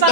不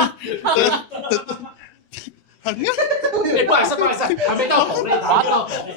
好意思，还没到口内，还没到口内。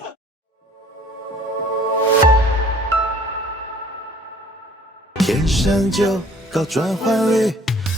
天生就高转换率，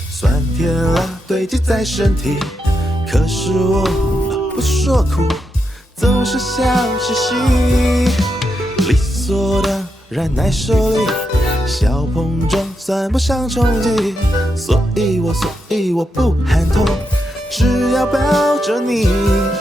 酸甜辣堆积在身体。可是我不说苦，总是笑嘻嘻，理所当然耐受力，小碰撞算不上冲击。所以我不喊痛，只要抱着你。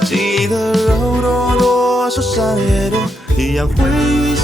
记得肉多多，受伤也多，一样会淤血，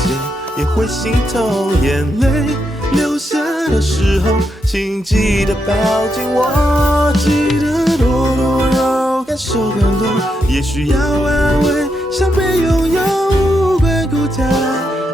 也会心痛，眼泪流下的时候，请记得抱紧我。记得多多肉，感受更多，也需要安慰，想被拥有，无关顾家，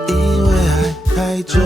因为爱太重。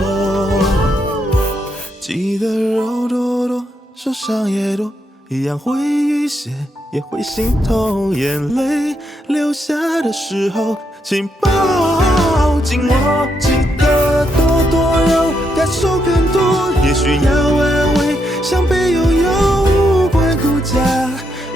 记得肉多多，受伤也多，一样会淤血，也会心痛，眼泪流下的时候，请抱紧我。记得多多肉，感受更多，也需要安慰，想被拥有，无关顾家，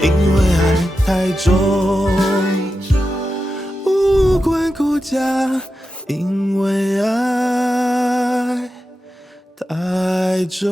因为爱太重，无关顾家，因为爱太重。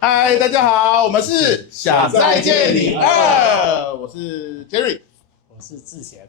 嗨，大家好，我们是想再见你2，我是 Jerry， 我是志贤，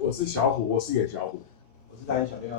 我是小虎，我是野小虎，我是大眼小六。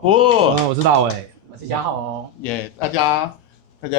我是大伟，我是嘉豪。耶，大家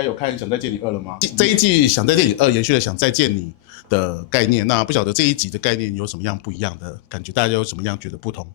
有看《想再见你2》了吗？这一季《想再见你2》延续了《想再见你》的概念，那不晓得这一集的概念有什么样不一样的感觉？大家有什么样觉得不同？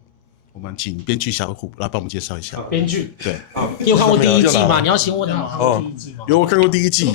我们请编剧小虎来帮我们介绍一下。编剧，对，你有看过第一季吗？你要先问他有看过第一季吗？有我看过第一季，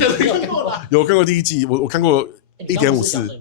有看过第一季，我看过1.54，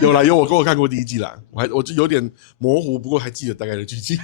有啦，我看过第一季啦，我就有点模糊，不过还记得大概的剧情。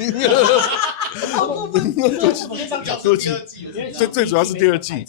最主要是第二季，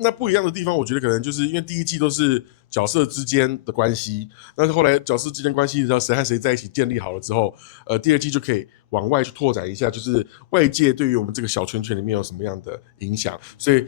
那不一样的地方，我觉得可能就是因为第一季都是角色之间的关系，但是后来角色之间关系，只要谁和谁在一起建立好了之后，第二季就可以往外去拓展一下，就是外界对于我们这个小圈圈里面有什么样的影响，所以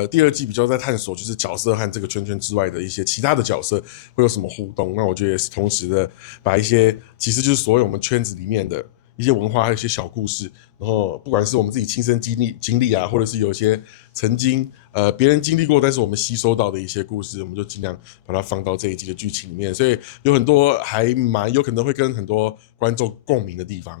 第二季比较在探索就是角色和这个圈圈之外的一些其他的角色会有什么互动，那我觉得也是同时的把一些其实就是所有我们圈子里面的一些文化还有一些小故事，然后不管是我们自己亲身经历啊，或者是有一些曾经别人经历过但是我们吸收到的一些故事，我们就尽量把它放到这一季的剧情里面，所以有很多还蛮有可能会跟很多观众共鸣的地方，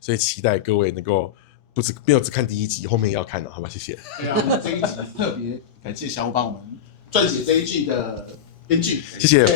所以期待各位能够没有只看第一集，后面也要看的，好吧？谢谢。对啊，我们这一集特别感谢小虎帮我们撰写这一季的编剧，谢谢。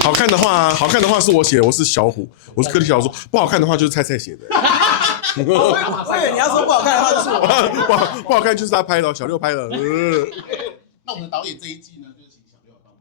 好看的话是我写的，我是小虎，我是科技小说。不好看的话就是菜写的。我以为你要说不好看的话就是我，不好看就是他拍的，小六拍的。那我们的导演这一季呢，就是请小六帮我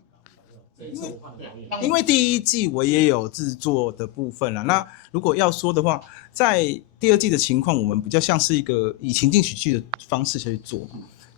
们导演。因为第一季我也有制作的部分啦。那如果要说的话，在第二季的情况，我们比较像是一个以情境喜剧的方式去做，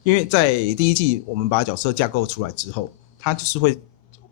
因为在第一季我们把角色架构出来之后，他就是会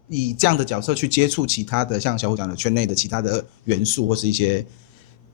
以这样的角色去接触其他的，像小虎讲的圈内的其他的元素或是一些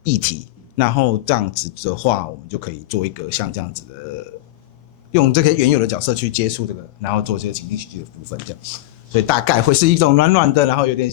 议题。然后这样子的话，我们就可以做一个像这样子的，用这些原有的角色去接触这个，然后做这个情境喜剧的部分，这样，所以大概会是一种软软的，然后有点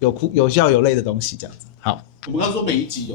有哭有笑有泪的东西，这样子。好，我们刚说每一集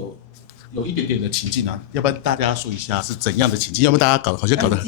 有一点点的情境啊，要不然大家说一下是怎样的情境？要不然大家好像搞得很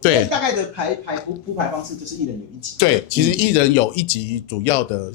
对。大概的铺排方式就是一人有一集。对，其实一人有一集主要的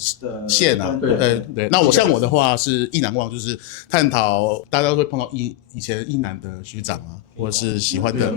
线啊。对。那像我的话是意难忘，就是探讨大家会碰到以前意难的学长啊，或者是喜欢的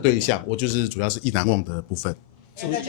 对象，我就是主要是意难忘的部分。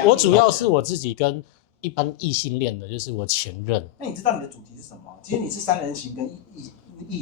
我主要是我自己跟一般异性恋的，就是我前任。那你知道你的主题是什么？其实你是三人行跟异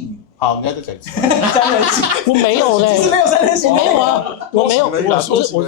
女。好，你要再讲一次。三人行，我没有嘞，其实没有三人行，我没有啊，我没有，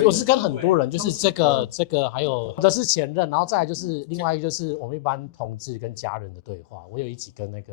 我是跟很多人，就是这个还有我的是前任，然后再来就是另外一个就是我们一般同志跟家人的对话，我有一集跟那个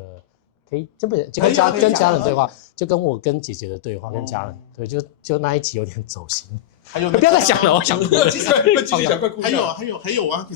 可以就跟家人对话，就跟我跟姐姐的对话，跟家人对，就那一集有点走心。还有不要再讲了，我想哭了。继续讲，快哭一下。还有啊，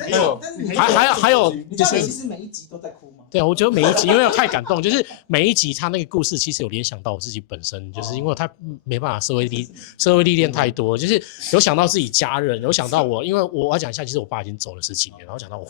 但是你还有你知道其实每一集都在哭吗？对，我觉得每一集因为太感动，就是每一集他那个故事其实有联想到我自己本身，就是因为他没办法社会历练太多，就是有想到自己家人，有想到我，因为我要讲一下，其实我爸已经走了10几年，然后想到我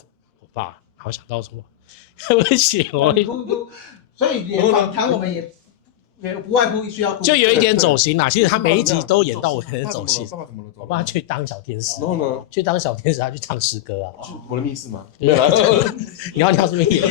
爸，然后想到什么，对不起，我哭，所以连访谈我们也不外乎需要哭，就有一点走心啦。其实他每一集都演到我有点走心。爸爸怎么了？我爸去当小天使，然后呢？去当小天使，他去唱诗歌啊。我的密室吗？你要是不是演？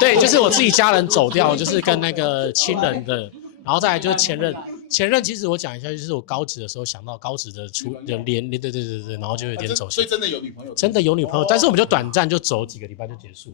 对，就是我自己家人走掉，就是跟那个亲人的，然后再来就是前任。前任其实我讲一下，就是我高职的时候想到高职的连，对，然后就有点走心。所以真的有女朋友？真的有女朋友，但是我们就短暂就走几个礼拜就结束。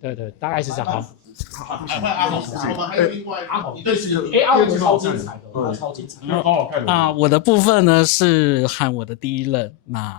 对，大概是这样。好，阿豪，我们还有另外阿豪，你对是阿豪超精彩的，超精彩。好好看啊，我的部分呢是和我的第一任，那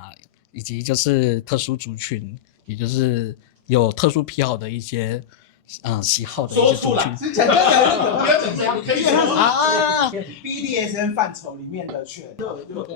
以及就是特殊族群，也就是有特殊癖好的一些喜好的一些族群。是讲不要讲这样，你可以说啊 BDSM 范畴里面的犬。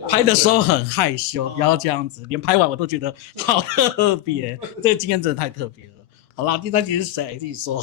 拍的时候很害羞，不要这样子，连拍完我都觉得好特别，这个经验真的太特别了。好啦，第3集是谁？自己说。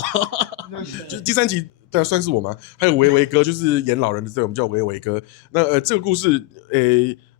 就是第3集，对啊，算是我吗？还有维哥，就是演老人的，对，我们叫维哥。那这个故事，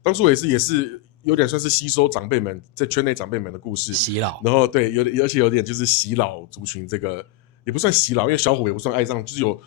当初也是有点算是吸收长辈们在圈内长辈们的故事，洗脑。然后对，而且有点就是洗脑族群，这个也不算洗脑，因为小虎也不算爱上，就是有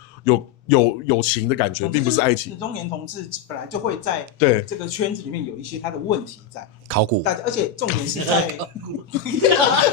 友情的感觉，并不是爱情。中年同志本来就会在这个圈子里面有一些他的问题在考古，而且重点是在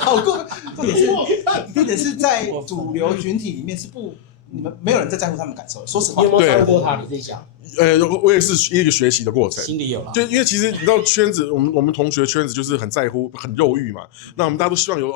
好过，重点是在主流群体里面是不，你们没有人在乎他们感受。说实话，你有没有穿过他？你自己想。我也是一个学习的过程，心里有了。就因为其实你知道圈子，我们同学圈子就是很在乎很肉欲嘛，那我们大家都希望有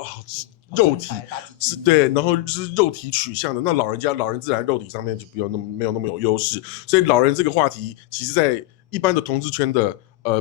肉体是对，然后就是肉体取向的。那老人自然肉体上面就没有那么有优势，所以老人这个话题，其实在一般的同志圈的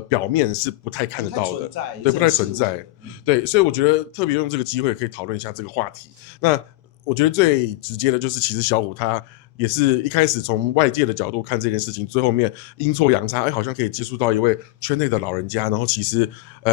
表面是不太看得到的，对，不太存在。对，所以我觉得特别用这个机会可以讨论一下这个话题。那我觉得最直接的就是，其实小虎他也是一开始从外界的角度看这件事情，最后面阴错阳差，好像可以接触到一位圈内的老人家，然后其实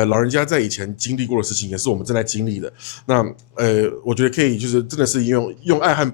老人家在以前经历过的事情，也是我们正在经历的。那我觉得可以就是真的是用爱和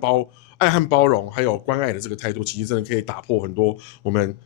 包容，还有关爱的这个态度，其实真的可以打破很多我们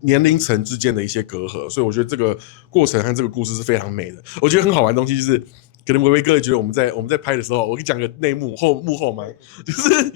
年龄层之间的一些隔阂。所以我觉得这个过程和这个故事是非常美的。我觉得很好玩的东西就是。可能维维哥也觉得我们在拍的时候，我跟你讲个内幕幕后吗？就是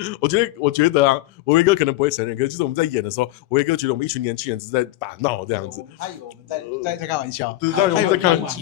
我觉得啊，维维哥可能不会承认，可是就是我们在演的时候，维维哥觉得我们一群年轻人只是在打闹这样子。他以为我们在开玩笑，对，他以为我们在开玩笑。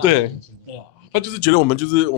对，他就是觉得我们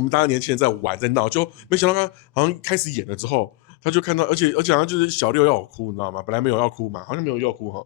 大家年轻人在玩在闹，就没想到他好像开始演了之后。他就看到，而且好像就是小六要我哭，你知道吗？本来没有要哭嘛，好像没有要哭哈。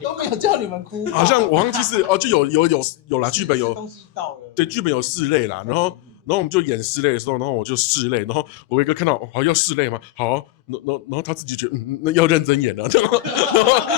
都没有叫你们哭。好像我忘记是就有啦，剧本有东西到了。对，剧本有拭泪啦，然后我们就演拭泪的时候，然后我就拭泪，然后我一个看到好要拭泪吗？好，然后他自己觉得那要认真演了，然后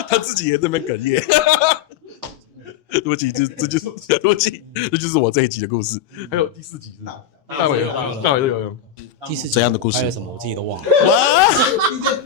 他自己也在那边哽咽。对不起，这就是我这一集的故事。还有第4集是大伟都有。第4集怎样的故事？还有什么我自己都忘了。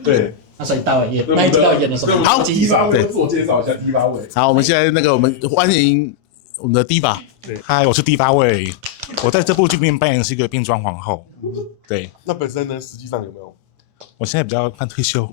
对，那所以大伟演那一集到底演了什么？好，第8位自我介绍一下，第8位。好，我们现在我们欢迎我们的Diva。嗨，我是第8位。我在这部剧里面扮演的是一个变装皇后。对。那本身呢，实际上有没有？我现在比较半退休，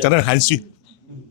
讲得很含蓄。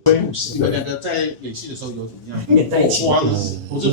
你们2个在演戏的时候有怎么样演在一起？或者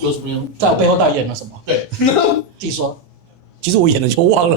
有什么样？在我背后到底演了什么？对，自己说。其实我演的就忘了。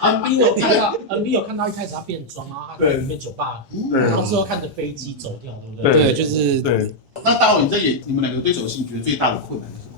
NB 有看到一开始他变装啊，他在里面酒吧，然后之后看着飞机走掉，对不对？对，就是对。那大伟你在演你们2个对手戏，觉得最大的困难是什么？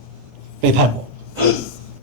背叛我。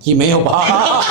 也没有吧，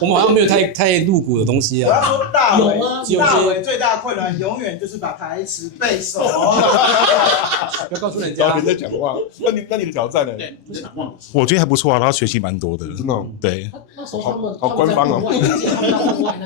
我们好像没有太露骨的东西啊。我要说大伟，大伟最大的困难永远就是把台词背熟。不要告诉人家。人在讲话，那你的挑战呢？对，你想忘。我觉得还不错啊，然后学习蛮多的。真的。对。那时候他们好官方哦。他们在户外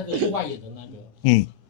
演的那个，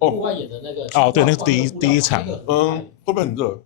户外演的那个。哦，对，那是第一场。会不会很热？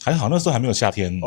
还好，那时候还没有夏天。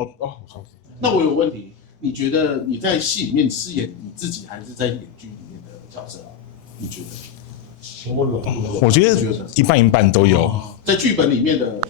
那我有问题。你觉得你在戏里面饰演你自己，还是在演剧里面的角色啊？你觉得？我觉得一半一半都有。在剧本里面的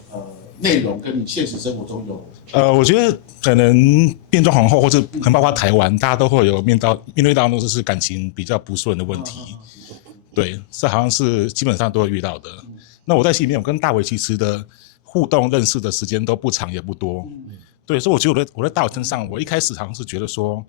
内容跟你现实生活中有？我觉得可能变装皇后，或者可能包括台湾，大家都会有面对到那就是感情比较不顺的问题。对，这好像是基本上都会遇到的。那我在戏里面，我跟大伟其实的互动认识的时间都不长也不多。对，所以我觉得我在大伟身上，我一开始好像是觉得说，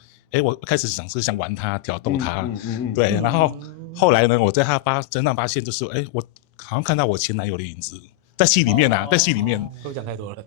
我开始想玩他，挑逗他，对，然后后来呢，我在他身上发现，就是我好像看到我前男友的影子，在戏里面啊，在戏里面，会不会讲太多了？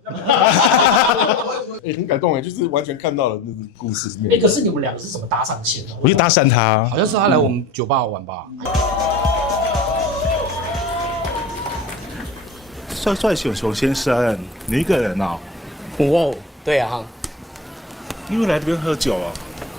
很感动就是完全看到了那个故事里面。可是你们两个是怎么搭上线的？我去搭讪他，好像是他来我们酒吧玩吧。帅熊先生，你一个人哦？哦，对啊，因为来这边喝酒哦。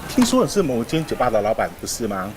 听说你是某间酒吧的老板，不是吗？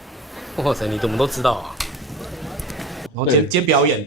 哇塞，你怎么都知道啊？然后接表演，你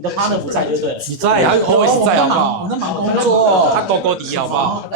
的 partner 不在就对了。你在，他 always 在好不好？我在忙工作，他勾勾底好不好？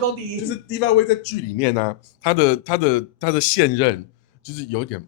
勾底就是迪巴威在剧里面呢，他的现任就是有点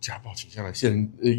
家暴倾向的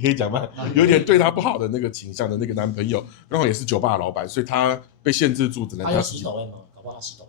可以讲吗？有点对他不好的那个倾向的那个男朋友，刚好也是酒吧的老板，所以他被限制住，只能他有洗头吗？搞不好他洗头。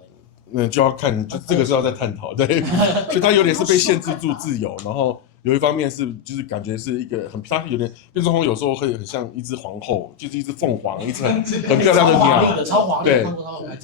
那就要看，就这个是要再探讨，对，所以他有点是被限制住自由，然后有一方面是就是感觉是一个他有点变装皇后，有时候会很像一只皇后，就是一只凤凰，一只很漂亮的鸟，超华丽，对，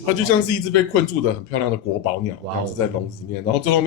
它就像是一只被困住的很漂亮的国宝鸟，然后是在笼子里面，然后最后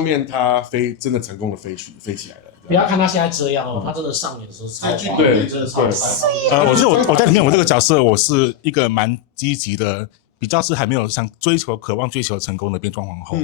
面它真的成功的飞起来了。不要看他现在这样哦，他真的上演的时候超华丽，真的超我在里面我这个角色，我是一个蛮积极的。比较是还没有像渴望追求成功的变装皇后，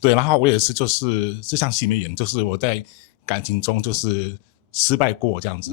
对，然后我也是就是像戏里面演，就是我在感情中就是失败过这样子，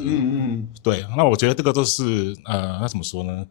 对，那我觉得这个都是那怎么说呢？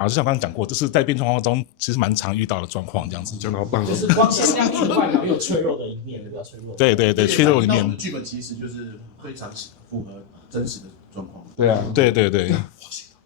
就像刚刚讲过，就是在变装皇后中其实蛮常遇到的状况这样子，讲得好棒，就是光鲜亮丽的外表也有脆弱的一面，比较脆弱。对，脆弱的一面。我们的剧本其实就是非常符合真实的状况。对啊，对。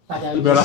大家不要有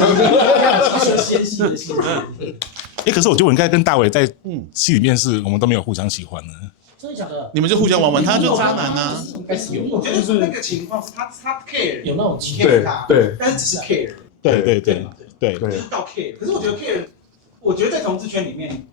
纤细的心。可是我觉得我应该跟大伟在戏里面是我们都没有互相喜欢的。真的假的？你们就互相玩，他就渣男啊。应该是有，我觉得是那个情况是他 care， 有那种对，但是只是 care， 对，就是到 care。可是我觉得 care， 我觉得在同志圈里面，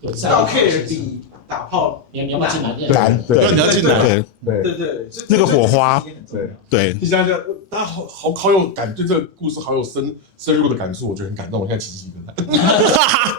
有到 care 比打炮你要不要进来？难，对，你要进来，对，那个火花，对，就像大家好有感，对这个故事好有深入的感触，我觉得很感动。我现在起鸡皮疙瘩。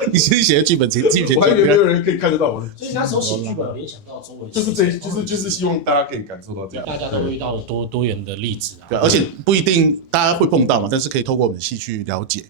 你其实写的剧本，我还以为没有人可以看得到我的。所以那时候写剧本有联想到周围，就是希望大家可以感受到这样，大家都会遇到多元的例子啊。对，而且不一定大家会碰到嘛，但是可以透过我们的戏去了解。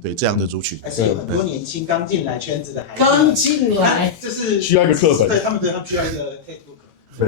对这样的族群，还是有很多年轻刚进来圈子的孩子，刚进来就是需要一个课本，对他们需要一个 textbook， 对，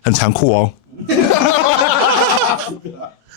很残酷哦。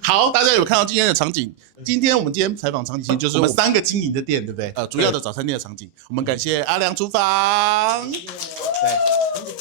好，大家有看到今天的场景？今天采访场景就是我们3个经营的店，对不对？主要的早餐店的场景。我们感谢阿良厨房，对，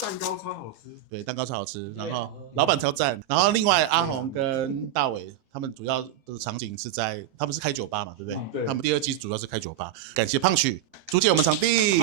蛋糕超好吃，对，蛋糕超好吃。然后老板超赞。然后另外阿红跟大伟他们主要的场景是他们是开酒吧嘛，对不对？对。他们第2季主要是开酒吧。感谢胖曲租借我们场地。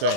对。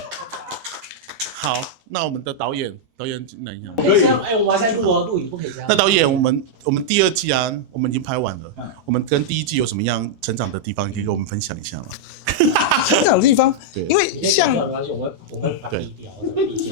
好，那我们的导演进来一下。可以这样，我们还在录影，不可以这样。那导演，我们第2季啊，我们已经拍完了。我们跟第1季有什么样成长的地方，你可以跟我们分享一下吗？成长的地方，对，因为像我们把低调，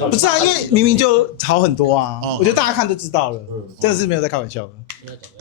不是啊，因为明明就好很多啊，我觉得大家看就知道了，真的是没有在开玩笑的。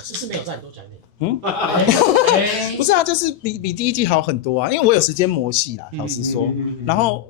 是没有在，你多讲一点。不是啊，就是比第1季好很多啊，因为我有时间磨戏啦，老实说，然后。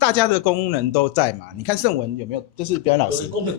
大家的功能都在嘛？你看盛文有没有？就是表演老师的功能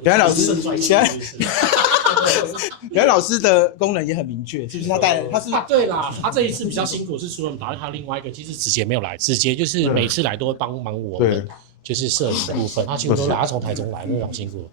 也很明确，是不是？他是对啦，他这一次比较辛苦，是除了导演，他另外一个其实子杰没有来，子杰就是每次来都会帮忙我们，就是摄影的部分，他几乎都来，他从台中来，真的好辛苦。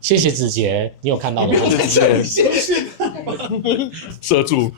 谢谢子杰，你有看到吗？谢谢，摄住。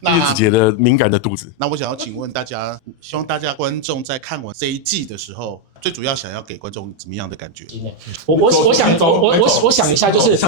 叶子杰的敏感的肚子。那我想要请问大家，希望大家观众在看完这一季的时候，最主要想要给观众怎么样的感觉？我想一下，就是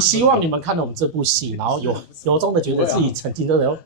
希望你们看了我们这部戏，然后由衷的觉得自己曾经真的有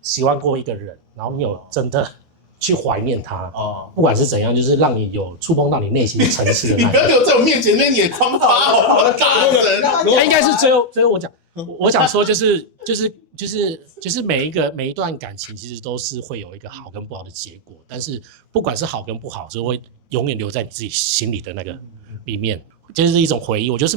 喜欢过一个人，然后你有真的去怀念他不管是怎样，就是让你有触碰到你内心层次的那。你不要给我在我面前那眼眶发红的大人。应该是最后我讲。我想说就是每一段感情其实都是会有一个好跟不好的结果，但是不管是好跟不好，就会永远留在你自己心里的那个里面，就是一种回忆。我觉得是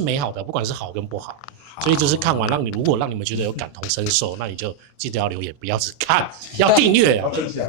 美好的，不管是好跟不好。所以就是看完如果让你们觉得有感同身受，那你就记得要留言，不要只看，要订阅啊。分享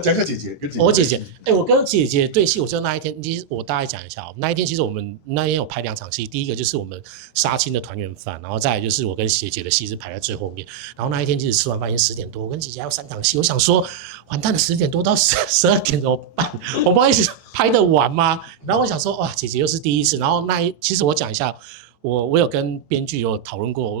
讲一下姐姐跟姐姐。我姐姐，我跟姐姐对戏，我就那一天，其实我大概讲一下，那一天其实我们那天有拍2场戏，第一个就是我们杀青的团圆饭，然后再来就是我跟姐姐的戏是排在最后面，然后那一天其实吃完饭已经10点多，我跟姐姐还有3场戏，我想说完蛋了，10点多到12点怎么办？我不好意思拍得完吗？然后我想说哇，姐姐又是第一次，然后其实我讲一下。我有跟编剧有讨论过，我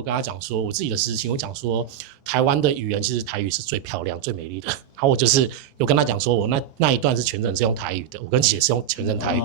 跟他讲说我自己的事情，我讲说台湾的语言其实台语是最漂亮、最美丽的。然后我就是有跟他讲说，我那一段是全程是用台语的，我跟姐姐是用全程台语。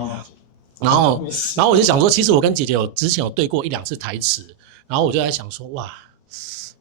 然后我就想说，其实我跟姐姐之前有对过1-2次台词，然后我就在想说，哇，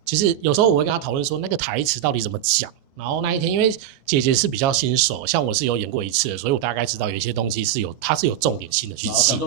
其实有时候我会跟他讨论说那个台词到底怎么讲。然后那一天，因为姐姐是比较新手，像我是有演过1次的，所以我大概知道有一些东西它是有重点性的去记。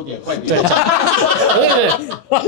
对，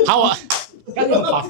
好，我刚有发。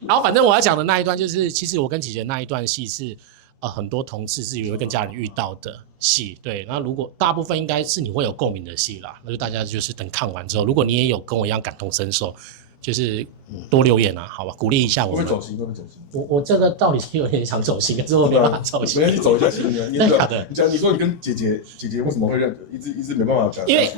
然后反正我要讲的那一段就是，其实我跟姐姐那一段戏是很多同事是有跟家人遇到的戏，对。那如果大部分应该是你会有共鸣的戏啦，那就大家就是等看完之后，如果你也有跟我一样感同身受。就是多留言啊，好吧，鼓励一下我们。会走心，会走心。我这个道理是有点想走心，可是我没办法走心。没关系，走一下心。真的假的？你说你跟姐姐为什么会一直没办法讲？因为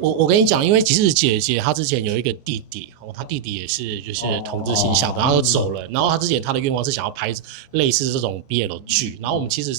我跟你讲，因为其实姐姐她之前有一个弟弟，她弟弟也是就是同志形象的，然后就走了。然后她之前她的愿望是想要拍类似这种 BL 剧，然后我们其实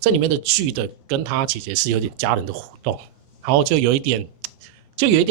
这里面的剧的跟她姐姐是有点家人的互动，然后就有一点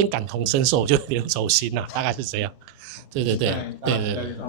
感同身受，就有点走心啦，大概是这样。对，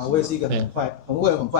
我也是一个很坏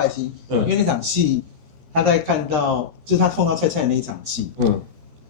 心，因为那场戏，他在看到就是他碰到菜菜那一场戏，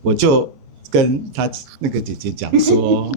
我就跟他那个姐姐讲说，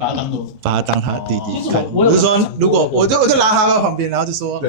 把他当他弟弟看，我就说如果我就拉他到旁边，然后就说，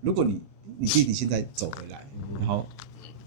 如果你弟弟现在走回来，然后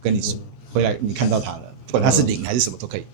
跟你说回来你看到他了，不管他是0还是什么都可以。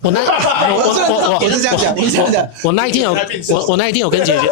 我是这样讲，我那一天有跟姐姐，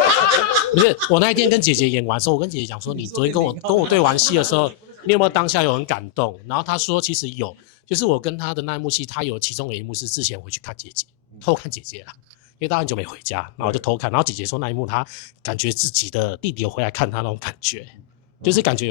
不是我那一天跟姐姐演完的时候，我跟姐姐讲说，你昨天跟我对完戏的时候，你有没有当下有很感动？然后她说其实有，就是我跟她的那一幕戏，她有其中的一幕是之前回去看姐姐，偷看姐姐啦，因为她很久没回家，然后我就偷看，然后姐姐说那一幕她感觉自己的弟弟有回来看她那种感觉，就是感觉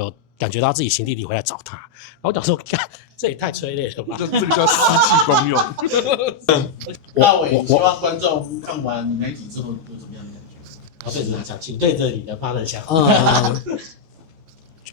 到自己亲弟弟回来找她，然后我讲说，这也太催泪了吧？这个叫湿气功用。大伟希望观众看完你那一集之后有什么样的感觉？对着他讲，请对着你的 partner 讲。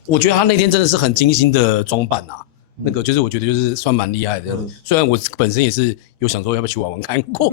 我觉得他那天真的是很精心的装扮啊，那个就是我觉得就是算蛮厉害的。虽然我本身也是有想说要不要去玩玩看过，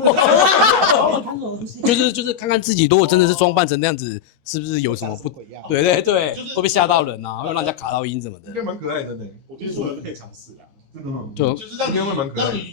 就是看看自己如果真的是装扮成那样子，是不是有什么不对？会不会吓到人啊？会让人家卡到音什么的？应该蛮可爱的呢。我觉得所有人都可以尝试啦，真的吗？就是让你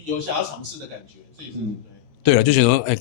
有想要尝试的感觉，这也是对了，就觉得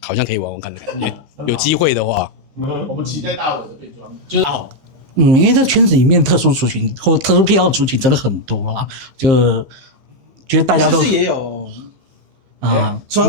好像可以玩玩看的感觉，有机会的话，我们期待大伟的变装，就是好。因为这圈子里面特殊族群或特殊癖好族群真的很多啦，就觉得大家都也有装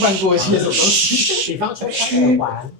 扮过一些什么东西，比方说穿环，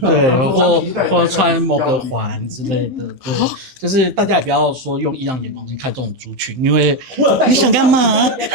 对，或穿某个环之类的，对，就是大家也不要说用异样眼光去看这种族群，因为你想干嘛？对，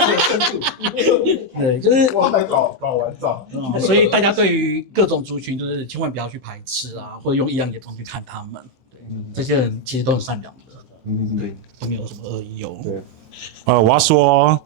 就是我来搞完早，所以大家对于各种族群就是千万不要去排斥啊，或者用异样眼光去看他们。这些人其实都很善良的，对，都没有什么恶意哦。对，我要说，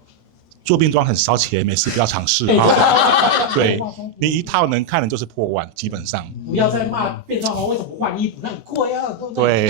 做变装很烧钱，没事不要尝试啊。对，你一套能看的就是破万，基本上。不要再骂变装皇为什么不换衣服，那很贵啊。对。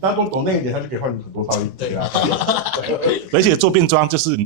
大家多抖那一点，他就可以换很多套衣服。对啊。而且做变装就是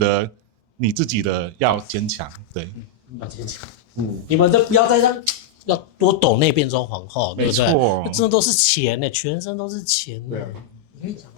你自己的要坚强，对。要坚强。你们都不要再让。要多抖内变装皇后，对不对？真的都是钱呢，全身都是钱呢。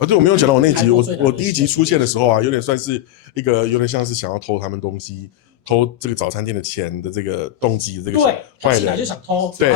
对，我没有讲到我那集，我第一集出现的时候啊，有点算是有点像是想要偷他们东西，偷这个早餐店的钱的这个动机，这个坏人就想偷。对，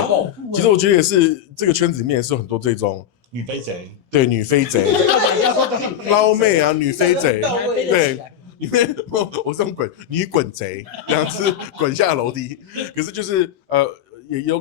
其实我觉得也是这个圈子里面也是有很多这种女飞贼，对，女飞贼，捞妹啊，女飞贼，对。因为我是用女滚贼，2次滚下楼梯，可是就是也有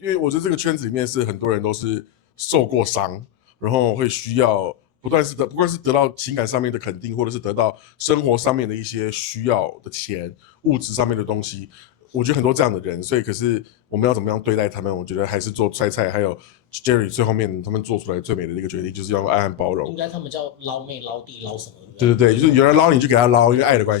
因为我觉得这个圈子里面是很多人都是受过伤，然后会需要不管是得到情感上面的肯定，或者是得到生活上面的一些需要的钱、物质上面的东西。我觉得很多这样的人，所以可是我们要怎么样对待他们？我觉得还是做菜菜，还有 Jerry 最后面他们做出来最美的一个决定，就是要用爱和包容。应该他们叫捞妹、捞弟、捞什么？对，就是有人捞你就给他捞，因为爱的关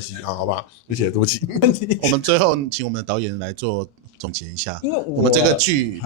系，好吧？谢谢，对不起。我们最后请我们的导演来做总结一下，因为我们这个剧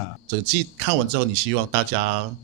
看完之后，你希望大家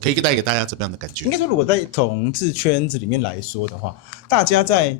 可以带给大家怎么样的感觉？应该说，如果在同志圈子里面来说的话，大家在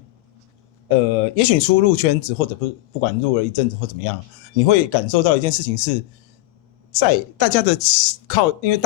也许你初入圈子，或者不管入了一阵子或怎么样，你会感受到一件事情是，在大家的因为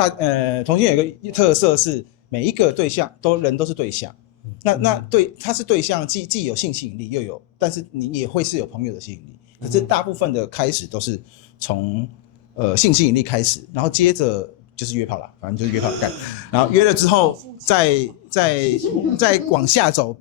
同性有一个特色是每一个对象人都是对象，那对他是对象，既有性吸引力又有，但是你也会是有朋友的吸引力。可是大部分的开始都是从性吸引力开始，然后接着就是约炮啦，反正就是约炮干，然后约了之后再往下走，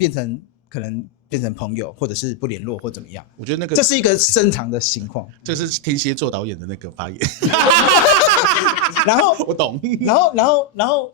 可能变成朋友，或者是不联络或怎么样。我觉得这是一个正常的情况。这是天蝎座导演的那个发言。然后我懂。然后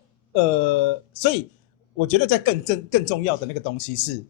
所以我觉得在更重要的那个东西是，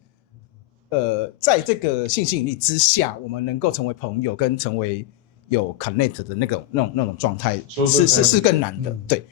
在这个性吸引力之下，我们能够成为朋友，跟成为有 connect 的那种状态，是更难的。对，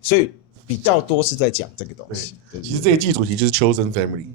所以比较多是在讲这个东西。其实这一季主题就是 chosen family。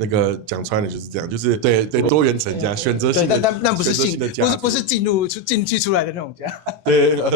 那个讲穿的就是这样，就是对多元成家，选择性的，但不是性的家，不是进去出来的那种家。对，然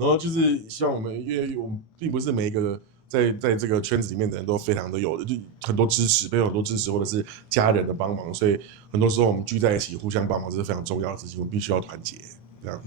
后就是希望我们，因为我们并不是每一个在这个圈子里面的人都非常的有的，就很多支持，背后很多支持，或者是家人的帮忙，所以很多时候我们聚在一起互相帮忙，这是非常重要的事情，我们必须要团结。这样，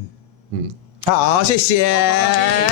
好，谢谢。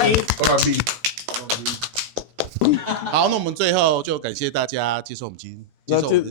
好，那我们最后就感谢大家接受我们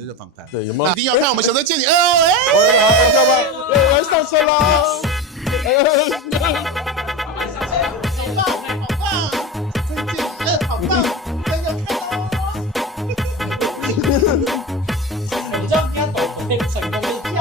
的访谈。对，有没有一定要看我们《小泽见你》哦！我要上车了。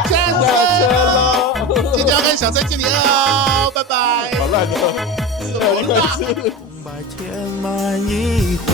下车了，记得要看《小泽见你》哦！拜拜。好烂的，白天满疑惑，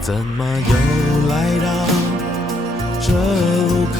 怎么又来到这路口？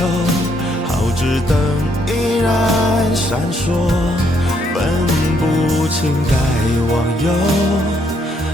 好纸灯依然闪烁，分不清该往右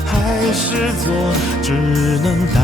还是左，只能待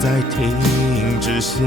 在停止线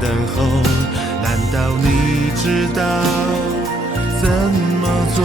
等候。难道你知道怎么做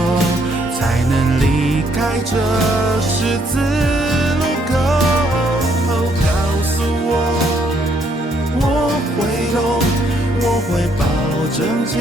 才能离开这十字路口？告诉我，我会懂，我会保证继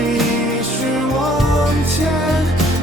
续往前，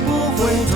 不回头。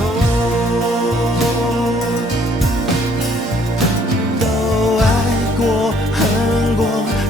都爱过，恨过，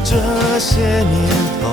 这些年头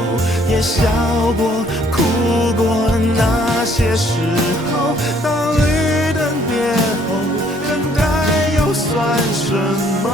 也笑过，哭过，那些时候，当绿灯变后，等待又算什么？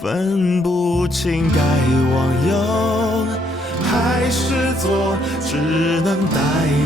分不清该往右还是左，只能待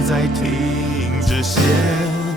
在停止线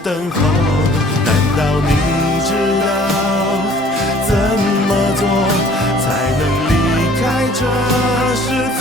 等候。难道你知道怎么做才能离开这十字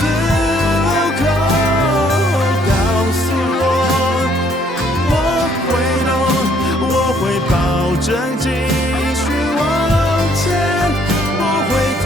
路口？告诉我，我会懂，我会保证继续往前，不回头。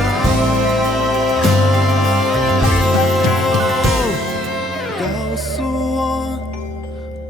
告诉我，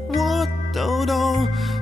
我都懂，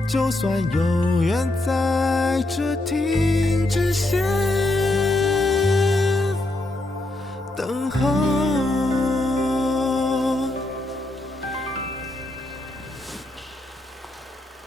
就算永远在这停止线等候。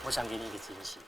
我想给你一个惊喜。